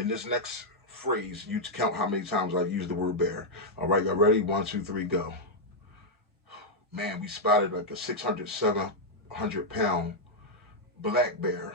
In this next phrase, you count how many times I've used the word bear. All right, y'all ready? 1, 2, 3, go. Man, we spotted like a 600, 700-pound black bear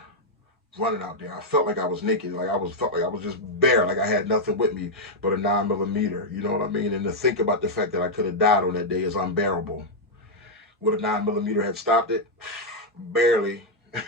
running out there. I felt like I was naked, felt like I was just bare, like I had nothing with me but a 9mm. You know what I mean? And to think about the fact that I could have died on that day is unbearable. Would a 9mm have stopped it? Barely.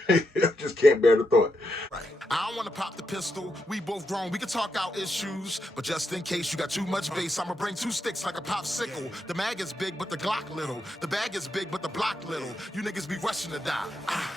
I just can't bear the thought. Right. I don't want to pop the pistol. We both grown. We can talk out issues. But just in case you got too much bass, I'ma bring 2 sticks like a popsicle. The mag is big, but the Glock little. The bag is big, but the block little. You niggas be rushing to die.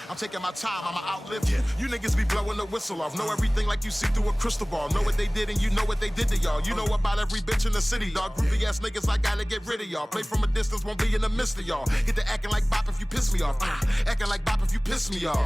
I'm taking my time. I'ma outlive you. You niggas be blowing the whistle off. Know everything like you see through a crystal ball. Know what they did and you know what they did to y'all. You know about every bitch in the city, dog. Groupie ass niggas, I gotta get rid of y'all. Play from a distance, won't be in the midst of y'all. Get to acting like bop if you piss me off. Acting like bop if you piss me off.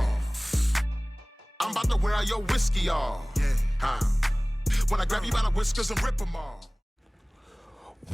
I'm about to wear out your whiskey off. When I grab you by the whiskers and rip them off.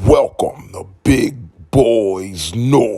Welcome to Big Boys Noise.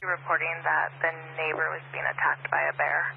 Reporting that the neighbor was being attacked by a bear.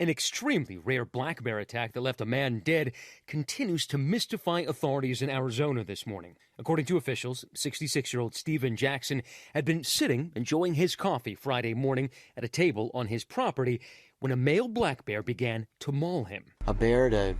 An extremely rare black bear attack that left a man dead continues to mystify authorities in Arizona this morning. According to officials, 66-year-old Steven Jackson had been sitting enjoying his coffee Friday morning at a table on his property when a male black bear began to maul him. A bear to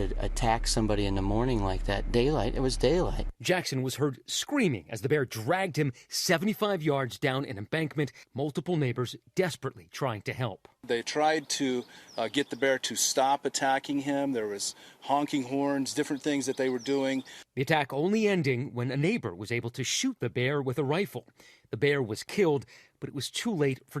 attack somebody in the morning like that, daylight, it was daylight. Jackson was heard screaming as the bear dragged him 75 yards down an embankment, multiple neighbors desperately trying to help. They tried to get the bear to stop attacking him. There was honking horns, different things that they were doing. The attack only ending when a neighbor was able to shoot the bear with a rifle. The bear was killed, but it was too late for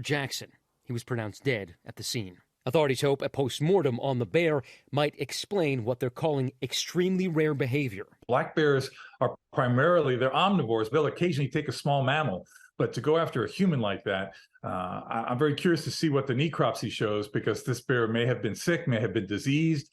Jackson. He was pronounced dead at the scene. Authorities hope a post-mortem on the bear might explain what they're calling extremely rare behavior. Black bears are primarily, they're omnivores. They'll occasionally take a small mammal, but to go after a human like that, I'm very curious to see what the necropsy shows, because this bear may have been sick, may have been diseased,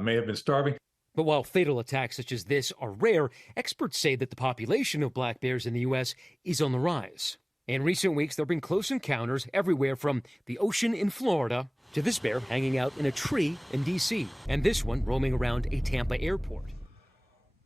may have been starving. But while fatal attacks such as this are rare, experts say that the population of black bears in the U.S. is on the rise. In recent weeks, there have been close encounters everywhere from the ocean in Florida to this bear hanging out in a tree in D.C., and this one roaming around a Tampa airport.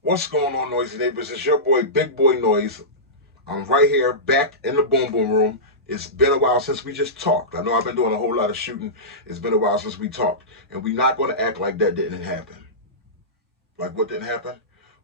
What's going on, Noisy Neighbors? It's your boy, Big Boy Noise. I'm right here, back in the Boom Boom Room. It's been a while since we just talked. I know I've been doing a whole lot of shooting. It's been a while since we talked. And we're not going to act like that didn't happen. Like what didn't happen?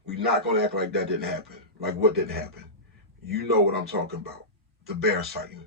We're not going to act like that didn't happen. Like what didn't happen? You know what I'm talking about. The bear sighting.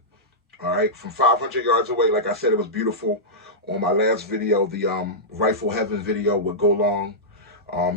All right, from 500 yards away. Like I said, it was beautiful. On my last video, the Rifle Heaven video with Go Long,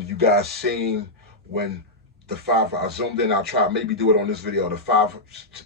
you guys seen when the I zoomed in. I'll try maybe do it on this video. The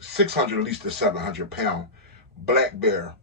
600 at least to 700-pound black bear,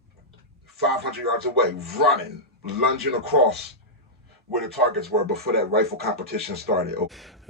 500 yards away, running, lunging across where the targets were before that rifle competition started.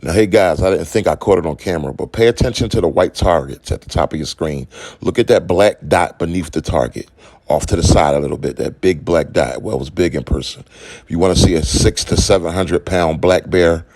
Now, hey guys, I didn't think I caught it on camera, but pay attention to the white targets at the top of your screen. Look at that black dot beneath the target, off to the side a little bit, that big black dot. Well, it was big in person. If you want to see a 600 to 700-pound black bear,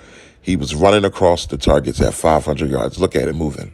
he was running across the targets at 500 yards. Look at it moving.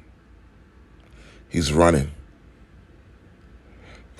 He's running.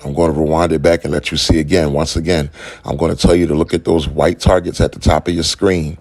I'm going to rewind it back and let you see again. Once again, I'm going to tell you to look at those white targets at the top of your screen.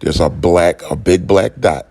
There's a big black dot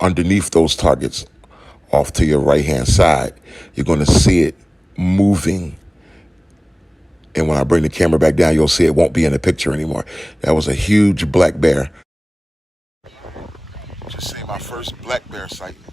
underneath those targets off to your right-hand side. You're going to see it moving. And when I bring the camera back down, you'll see it won't be in the picture anymore. That was a huge black bear. Just seen my first black bear sighting.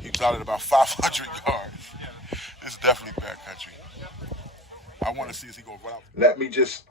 He was out at about 500 yards. It's definitely bear country. I want to see is he going to run out. Let me just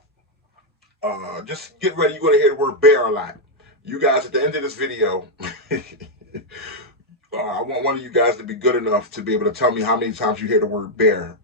get ready. You're going to hear the word bear a lot. You guys, at the end of this video, I want one of you guys to be good enough to be able to tell me how many times you hear the word bear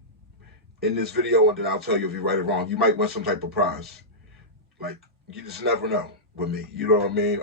in this video, and then I'll tell you if you're right or wrong. You might win some type of prize. Like, you just never know with me. You know what I mean?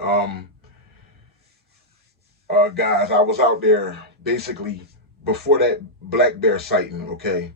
Guys, I was out there basically before that black bear sighting, okay?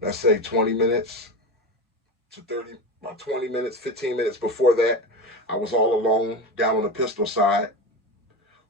Let's say 20 minutes to 30, about 20 minutes, 15 minutes before that, I was all alone down on the pistol side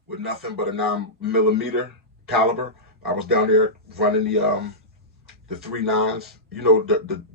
with nothing but a 9mm caliber. I was down there running the the 3.9s. You know,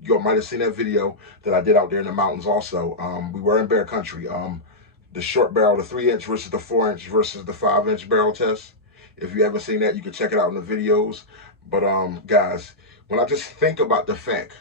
you might have seen that video that I did out there in the mountains also. We were in bear country. The short barrel, the 3-inch versus the 4-inch versus the 5-inch barrel test. If you haven't seen that, you can check it out in the videos. But guys, when I just think about the fact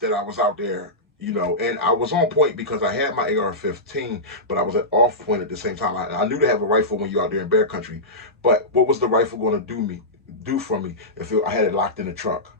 that I was out there, you know, and I was on point because I had my AR-15, but I was at off point at the same time. I knew to have a rifle when you're out there in bear country, but what was the rifle going to do for me if I had it locked in the truck?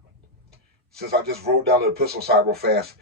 Since I just rolled down to the pistol side real fast,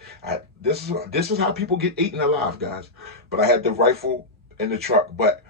this is how people get eaten alive, guys. But I had the rifle in the truck, but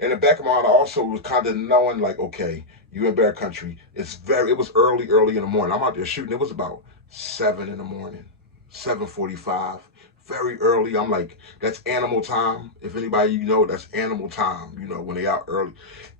in the back of my mind, I also was kind of knowing, like, okay, you in bear country. It was early in the morning. I'm out there shooting. It was about 7 in the morning. 7:45, very early. I'm like, that's animal time. If anybody, you know, that's animal time, you know, when they out early.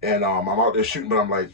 And I'm out there shooting, but I'm like,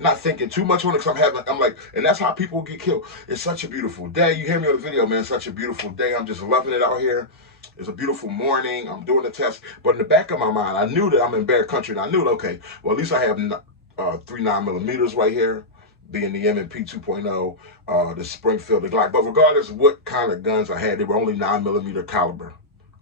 not thinking too much on it because I'm like, and that's how people get killed. It's such a beautiful day. You hear me on the video, man, such a beautiful day. I'm just loving it out here. It's a beautiful morning. I'm doing the test. But in the back of my mind, I knew that I'm in bear country, and I knew, okay, well, at least I have 3.9mm right here, being the M&P 2.0, the Springfield, the Glock. But regardless of what kind of guns I had, they were only 9mm caliber,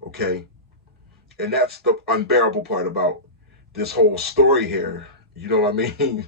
okay? And that's the unbearable part about this whole story here, you know what I mean,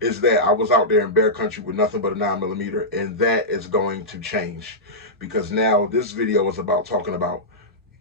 is that I was out there in bear country with nothing but a 9mm, and that is going to change because now this video is about talking about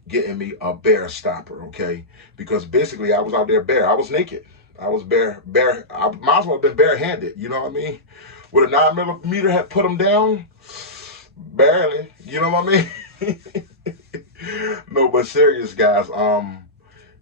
getting me a bear stopper, okay? Because basically I was out there bare. I was naked. I was bare. I might as well have been barehanded, you know what I mean? Would a 9mm have put them down? Barely, you know what I mean? No, but serious, guys.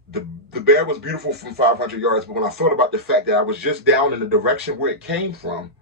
The bear was beautiful from 500 yards, but when I thought about the fact that I was just down in the direction where it came from,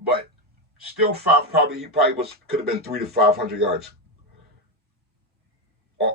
but still he probably could have been 300 to 500 yards.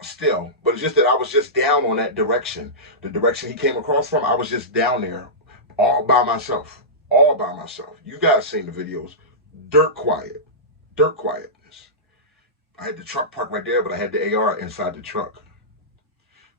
Still, but it's just that I was just down on that direction. The direction he came across from, I was just down there all by myself. You guys seen the videos. Dirt quietness. I had the truck parked right there, but I had the AR inside the truck.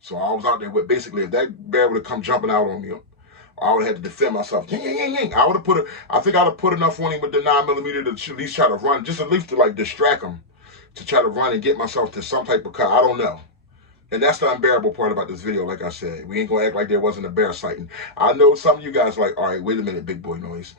So I was out there with, basically, if that bear would have come jumping out on me, I would have had to defend myself. I think I'd have put enough on him with the 9mm to at least try to run, just at least to like distract him, to try to run and get myself to some type of cut. I don't know. And that's the unbearable part about this video, like I said. We ain't gonna act like there wasn't a bear sighting. I know some of you guys are like, all right, wait a minute, Big Boy Noise.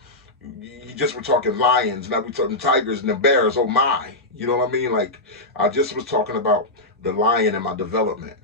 You just were talking lions, now we talking tigers and the bears, oh my. You know what I mean? Like, I just was talking about the lion in my development,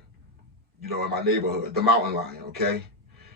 you know, in my neighborhood, the mountain lion, okay?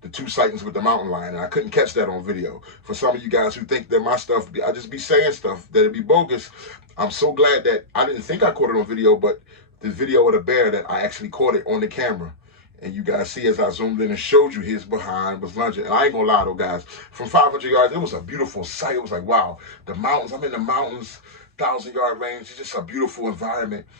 The 2 sightings with the mountain lion, and I couldn't catch that on video. For some of you guys who think that my stuff, I just be saying stuff that it be bogus, I'm so glad that I didn't think I caught it on video, but the video of the bear that I actually caught it on the camera. And you guys see as I zoomed in and showed you his behind was lunging. And I ain't gonna lie though, guys, from 500 yards, it was a beautiful sight. It was like, wow, the mountains, I'm in the mountains, 1,000-yard range. It's just a beautiful environment.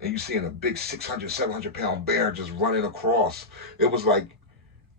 And you seeing a big 600, 700-pound bear just running across. It was like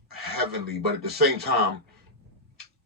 heavenly, but at the same time,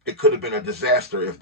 it could have been a disaster if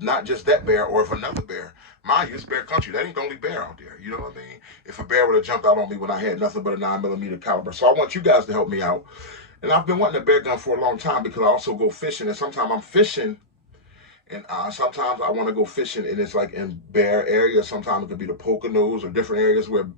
not just that bear or if another bear. Mind you, it's bear country. That ain't the only bear out there. You know what I mean? If a bear would have jumped out on me when I had nothing but a 9mm caliber. So I want you guys to help me out. And I've been wanting a bear gun for a long time because I also go fishing. And sometimes I'm fishing and sometimes I want to go fishing and it's like in bear areas. Sometimes it could be the Poconos or different areas where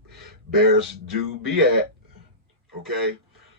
bears do be at. Okay?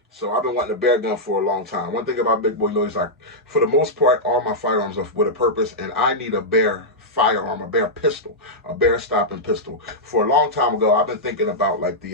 So I've been wanting a bear gun for a long time. One thing about Big Boy Noise, like, for the most part, all my firearms are with a purpose, and I need a bear firearm, a bear pistol, a bear stopping pistol. For a long time ago, I've been thinking about like the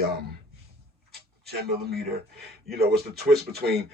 10mm. You know, it's the twist between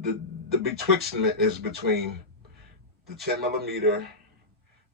the betwixtment is between the 10mm,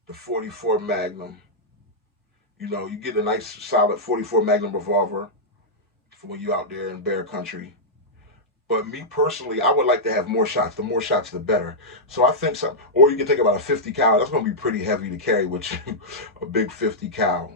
the 44 Magnum. You know, you get a nice solid 44 Magnum revolver for when you're out there in bear country. But me personally, I would like to have more shots. The more shots, the better. So I think something, or you can think about a 50 cal. That's going to be pretty heavy to carry with you. A big 50 cal.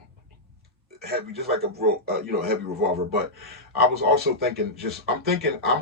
Heavy, just like a real, heavy revolver. But I was also thinking, I'm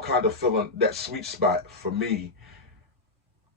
kind of feeling that sweet spot for me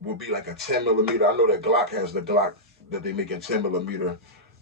would be like a 10mm. I know that Glock has the Glock that they make in 10mm.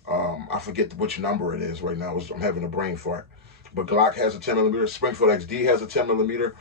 I forget which number it is right now. I'm having a brain fart. But Glock has a 10mm. Springfield XD has a 10mm.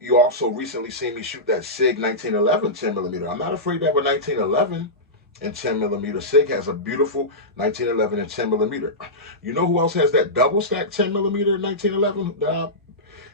You also recently seen me shoot that SIG 1911 10mm. I'm not afraid to have a 1911. and 10 millimeter. SIG has a beautiful 1911 and 10 millimeter. You know who else has that double stack 10 millimeter 1911?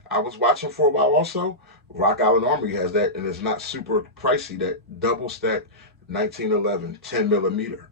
I was watching for a while also. Rock Island Armory has that, and it's not super pricey. That double stack 1911 10 millimeter.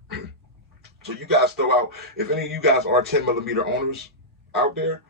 So you guys throw out, if any of you guys are 10 millimeter owners out there,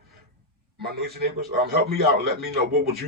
my noisy neighbors, help me out. Let me know what would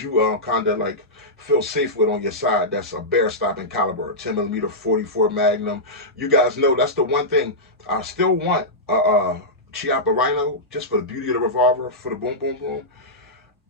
you kind of like feel safe with on your side. That's a bear stopping caliber, 10 millimeter 44 Magnum. You guys know that's the one thing I still want. Chiappa Rhino, just for the beauty of the revolver, for the boom boom boom.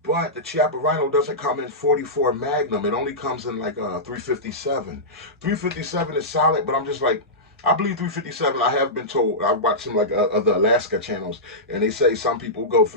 But the Chiappa Rhino doesn't come in 44 Magnum. It only comes in like 357. 357 is solid, but I'm just like, I believe 357. I have been told. I've watched some like other Alaska channels, and they say some people go as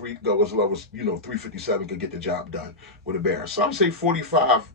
low as 357 could get the job done with a bear. Some say 45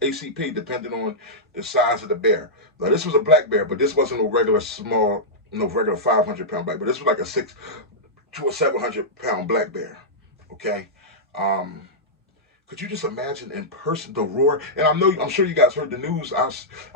ACP, depending on the size of the bear. Now this was a black bear, but this wasn't a regular small, regular 500-pound black bear. This was like a 600 to a 700-pound black bear. Okay. Could you just imagine in person the roar? And I'm sure you guys heard the news. I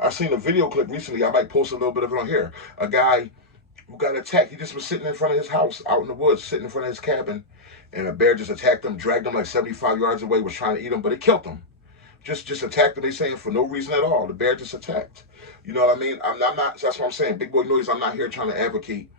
seen a video clip recently. I might post a little bit of it on here. A guy who got attacked. He just was sitting in front of his house, out in the woods, sitting in front of his cabin, and a bear just attacked him, dragged him like 75 yards away, was trying to eat him, but it killed him. Just attacked him. They saying for no reason at all. The bear just attacked. You know what I mean? I'm not. That's what I'm saying. Big Boy Noise. I'm not here trying to advocate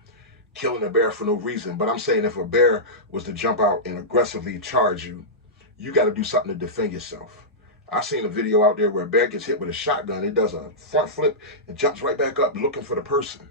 killing a bear for no reason, but I'm saying if a bear was to jump out and aggressively charge you, you got to do something to defend yourself. I seen a video out there where a bear gets hit with a shotgun. It does a front flip and jumps right back up looking for the person.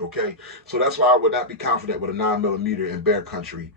Okay, so that's why I would not be confident with a 9mm in bear country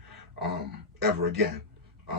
ever again.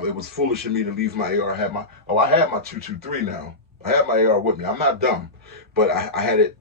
It was foolish of me to leave my AR. I had my 223 now. I had my AR with me. I'm not dumb, but I had it.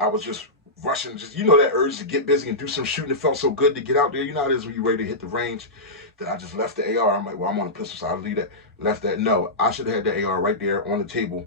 I was just rushing, that urge to get busy and do some shooting. It felt so good to get out there. You know how it is when you're ready to hit the range. That I just left the AR. I'm like, well, I'm on a pistol, so I'll leave that. Left that. No, I should have had the AR right there on the table,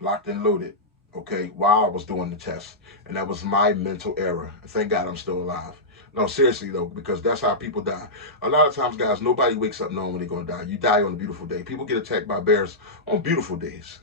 locked and loaded, okay, while I was doing the test. And that was my mental error. Thank God I'm still alive. No, seriously, though, because that's how people die. A lot of times, guys, nobody wakes up knowing when they're going to die. You die on a beautiful day. People get attacked by bears on beautiful days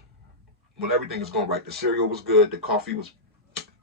when everything is going right. The cereal was good. The coffee was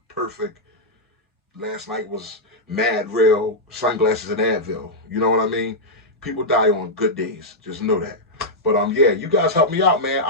perfect. Last night was mad real, sunglasses and Advil. You know what I mean? People die on good days. Just know that. But yeah, you guys help me out, man.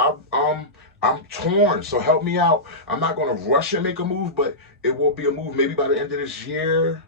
I'm torn, so help me out. I'm not gonna rush and make a move, but it will be a move maybe by the end of this year.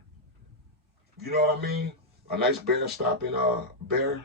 You know what I mean? A nice bear stopping bear.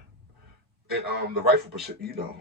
And the rifle,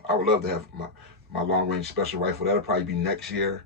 I would love to have my long range special rifle. That'll probably be next year.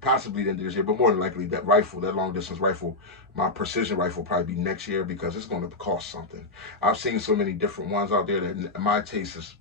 Possibly the end of this year, but more than likely that rifle, that long distance rifle, my precision rifle will probably be next year because it's going to cost something. I've seen so many different ones out there that my taste is,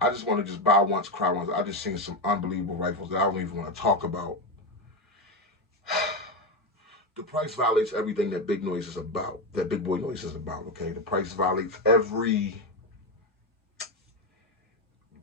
I just want to just buy once, cry once. I just seen some unbelievable rifles that I don't even want to talk about. The price violates everything that Big Noise is about, that Big Boy Noise is about, okay? The price violates every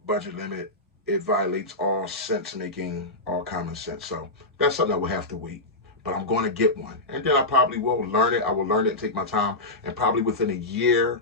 budget limit. It violates all sense making, all common sense. So that's something that will have to wait. But I'm going to get one. And then I probably will learn it. I will learn it and take my time. And probably within a year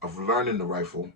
of learning the rifle,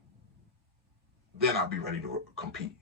then I'll be ready to compete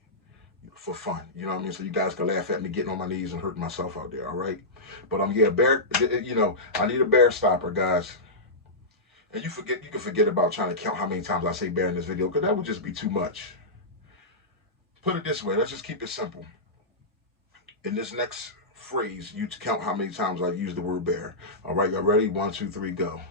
for fun. You know what I mean? So you guys can laugh at me getting on my knees and hurting myself out there, all right? But yeah, bear, I need a bear stopper, guys. And you can forget about trying to count how many times I say bear in this video, because that would just be too much. Put it this way, let's just keep it simple. In this next phrase, you count how many times I've used the word bear. All right, y'all ready? 1, 2, 3, go.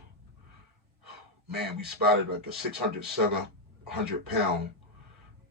Man, we spotted like a 600, 700-pound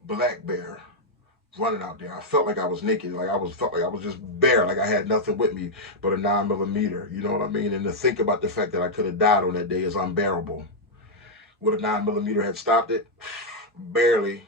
black bear running out there. I felt like I was naked, felt like I was just bare, like I had nothing with me but a 9mm. You know what I mean? And to think about the fact that I could have died on that day is unbearable. Would a 9mm had stopped it? Barely.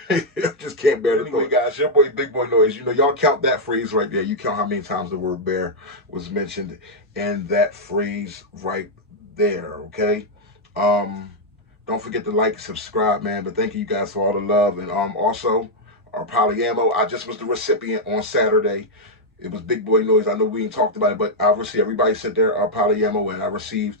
I just can't bear the thought. Anyway, guys, your boy Big Boy Noise. Y'all count that phrase right there. You count how many times the word bear was mentioned in that phrase right there, okay? Don't forget to like and subscribe, man. But thank you guys for all the love. And also, our polyammo, I just was the recipient on Saturday. It was Big Boy Noise. I know we ain't talked about it, but obviously everybody sent their polyammo, and I received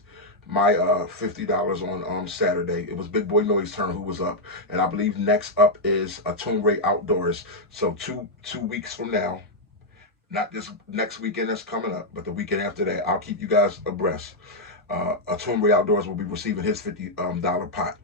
my $50 on Saturday. It was Big Boy Noise turn who was up, and I believe next up is Atune Ray Outdoors. So two weeks from now, Not this next weekend that's coming up, but the weekend after that. I'll keep you guys abreast. Atumbre Outdoors will be receiving his $50 pot.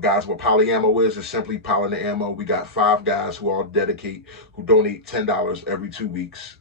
Guys, what Poly Ammo is simply piling the ammo. We got 5 guys who all who donate $10 every 2 weeks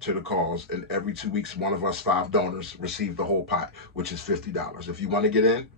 to the cause, and every 2 weeks, one of us 5 donors receive the whole pot, which is $50. If you want to get in,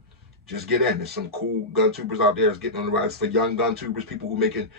just get in. There's some cool gun tubers out there that's getting on the rides for young gun tubers, people who making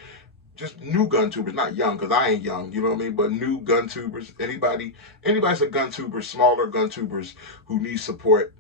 just new gun tubers, not young, because I ain't young, you know what I mean? But new gun tubers, anybody's a gun tuber, smaller gun tubers who need support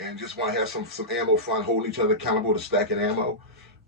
and just want to have some ammo fun, holding each other accountable to stacking ammo.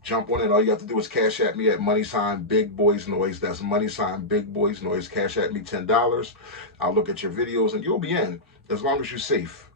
Jump on it. All you have to do is cash at me at # Big Boys Noise. That's # Big Boys Noise. Cash at me $10. I'll look at your videos and you'll be in, as long as you're safe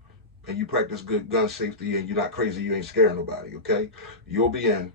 and you practice good gun safety and you're not crazy, you ain't scaring nobody, okay? You'll be in.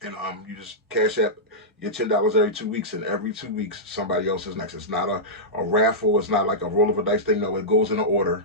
And you just cash app your $10 every 2 weeks, and every 2 weeks somebody else is next. It's not a raffle. It's not like a roll of a dice thing. No, it goes in an order.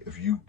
If you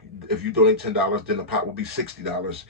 donate $10, then the pot will be $60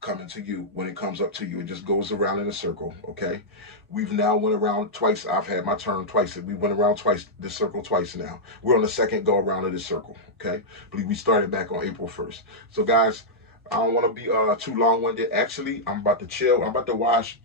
coming to you when it comes up to you. It just goes around in a circle, okay? We've now went around twice. I've had my turn twice. We went around twice, this circle twice now. We're on the second go around of this circle, okay? I believe we started back on April 1st. So guys, I don't want to be too long-winded. Actually, I'm about to chill. I'm about to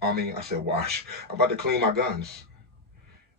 I'm about to clean my guns.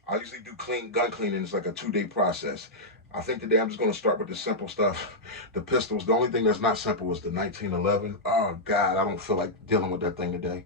I usually do gun cleaning. It's like a 2-day process. I think today I'm just going to start with the simple stuff. The pistols. The only thing that's not simple is the 1911. Oh, God, I don't feel like dealing with that thing today.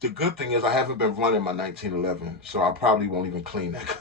The good thing is I haven't been running my 1911, so I probably won't even clean that.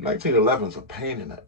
1911's a pain in the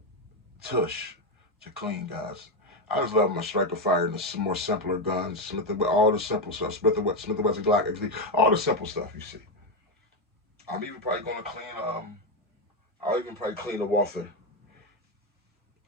tush to clean, guys. I just love my Striker Fire and the more simpler guns, Smith & Wesson, all the simple stuff, Smith & Wesson Glock, actually, all the simple stuff you see. I'm even probably going to clean, I'll even probably clean the Walther.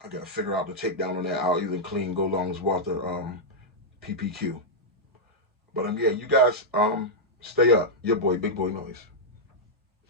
I got to figure out the takedown on that. I'll even clean Go Long's Walther PPQ. But yeah, you guys stay up. Your boy, Big Boy Noise.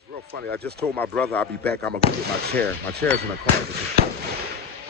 It's real funny. I just told my brother I'll be back. I'm going to go get my chair. My chair's in the car.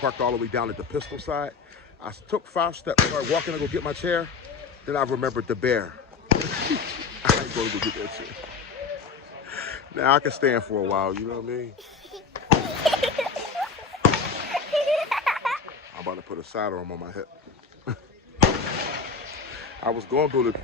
Parked all the way down at the pistol side. I took 5 steps, started walking to go get my chair. Then I remembered the bear. I ain't going to go get that chair. Now I can stand for a while, you know what I mean? I'm about to put a sidearm on my hip. I was going to go to the... I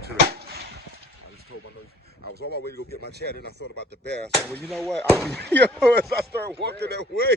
just told my nose. I was on my way to go get my chair, then I thought about the bear. I said, well, you know what? As I started walking that way,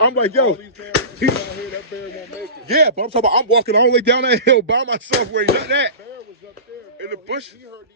I'm like, yo. That bear won't make it. Yeah, but I'm talking about I'm walking all the way down that hill by myself where he's not at. The bear was up there. In the bush. He heard